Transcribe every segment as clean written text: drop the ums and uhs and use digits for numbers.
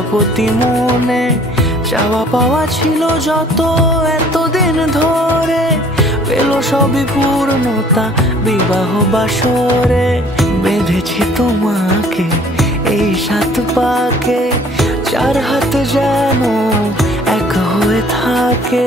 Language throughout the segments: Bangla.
প্রজাপতি মনে চাওয়া পাওয়া ছিল যত এতদিন ধরে, পেল সবই পূর্ণতা বিবাহ বাসরে। বেঁধেছি তোমাকে এই 7 পাকে, 4 হাত যেন এক হয়ে থাকে।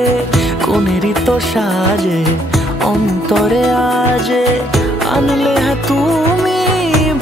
কোনেরই তো সাজে অন্তরে আজে আনলে তুমি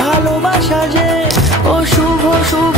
ভালোবাসা যে। ও শুভ শুভ